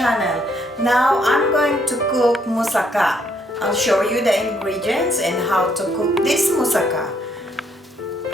channel. Now I'm going to cook moussaka. I'll show you the ingredients and how to cook this moussaka.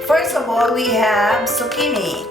First of all, we have zucchini.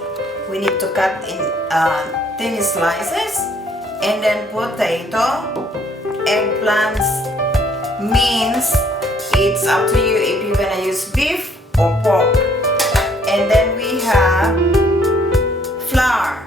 We need to cut in thin slices, and then potato, eggplants, beans. It's up to you if you're gonna use beef or pork. And then we have flour,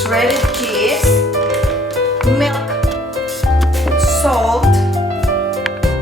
shredded cheese, milk, salt,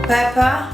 pepper,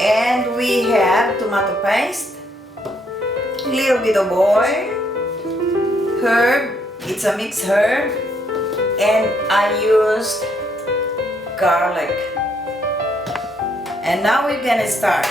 and we have tomato paste, little bit of oil, herb, it's a mixed herb, and I used garlic. And now we're gonna start.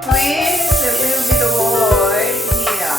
Squeeze a little bit of oil here.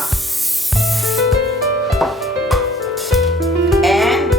And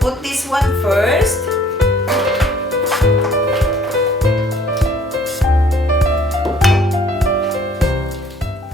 put this one first.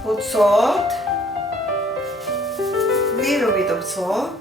Put salt. Little bit of salt.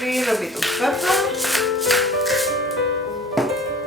Little bit of pepper,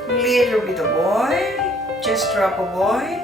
little bit of oil, just drop of oil,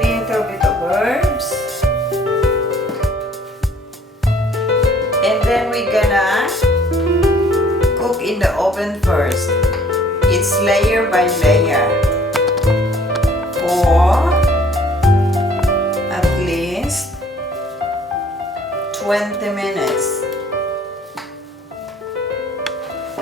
little bit of herbs, and then we're gonna cook in the oven first. It's layer by layer for at least 20 minutes.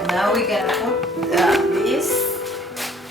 Now we're gonna put this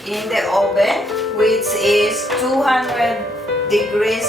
in the oven, which is 200 degrees,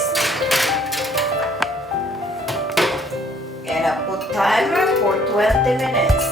and I put timer for 20 minutes.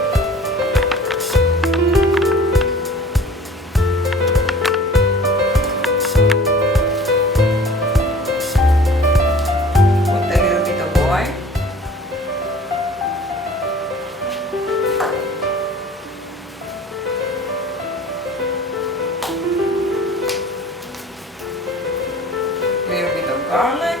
Little bit of garlic,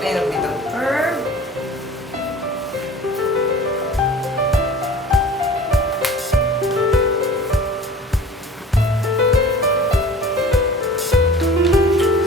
little bit of herb,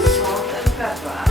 salt and pepper,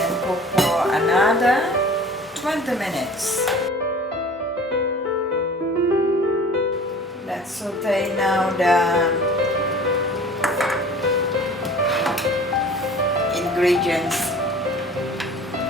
and cook for another 20 minutes. Let's saute now the ingredients.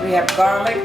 We have garlic,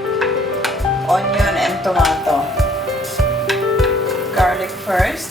onion, and tomato. Garlic first.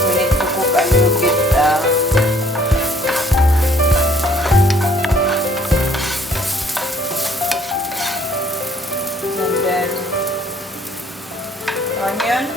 We need to cook a little bit onion, a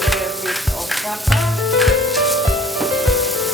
little bit of pepper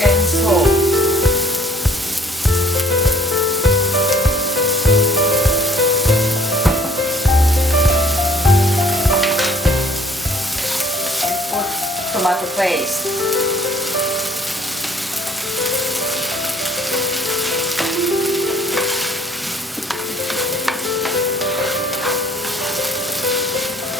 and salt. Tomato paste.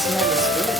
Smell is good.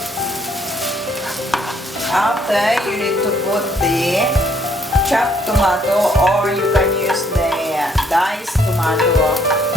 After, you need to put the chopped tomato, or you can use the diced tomato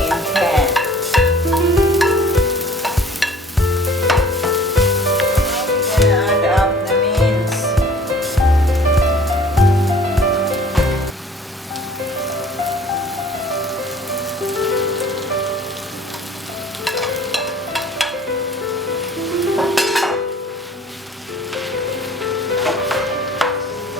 in can.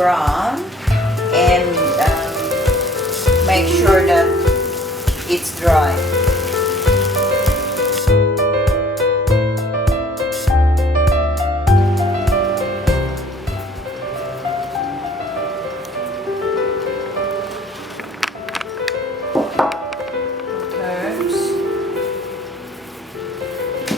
ground and make sure that it's dry.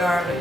Garlic.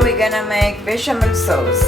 We're gonna make bechamel sauce.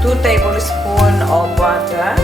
2 tablespoons of butter.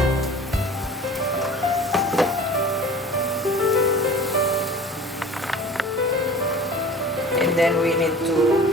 And then we need to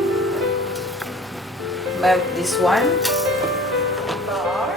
melt this one. Flour.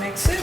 Mix it.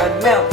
Add milk.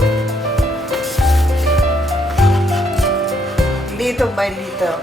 Little by little.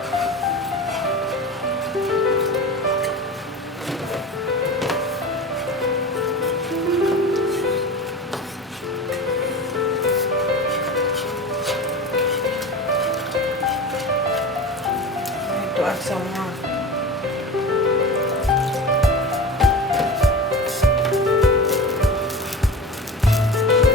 To add some more.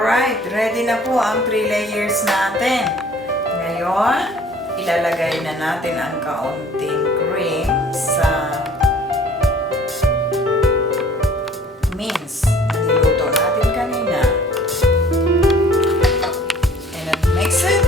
Alright, ready na po ang 3 layers natin. Ngayon, ilalagay na natin ang kaunting cream sa mince na niluto natin kanina. And mix it.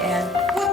And put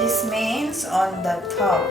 this mince on the top.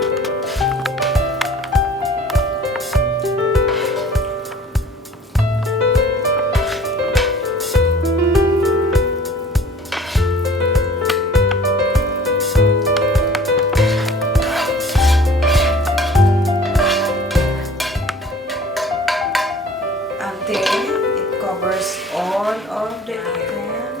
It covers all of the item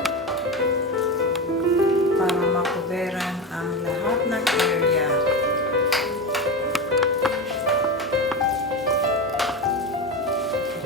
para makuberan ang lahat ng area.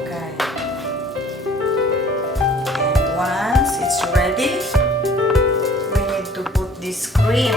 Okay. And once it's ready, we need to put this cream.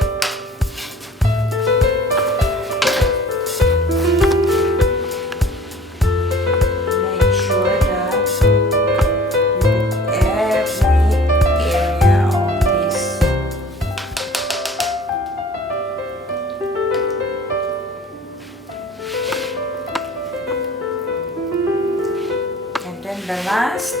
The last,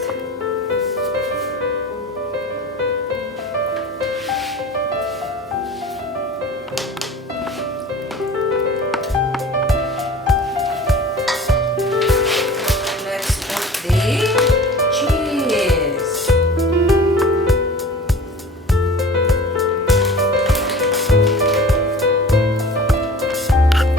let's put the cheese.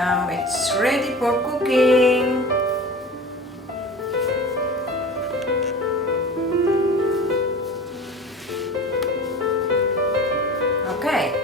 Now it's ready for cooking. Okay,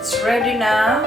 it's ready now.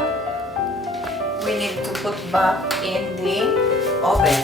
We need to put back in the oven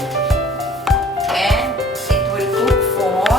and it will cook for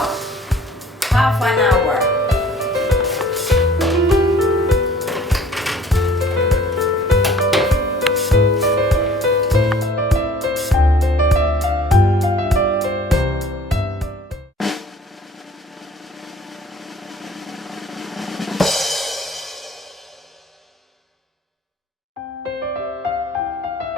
half an hour.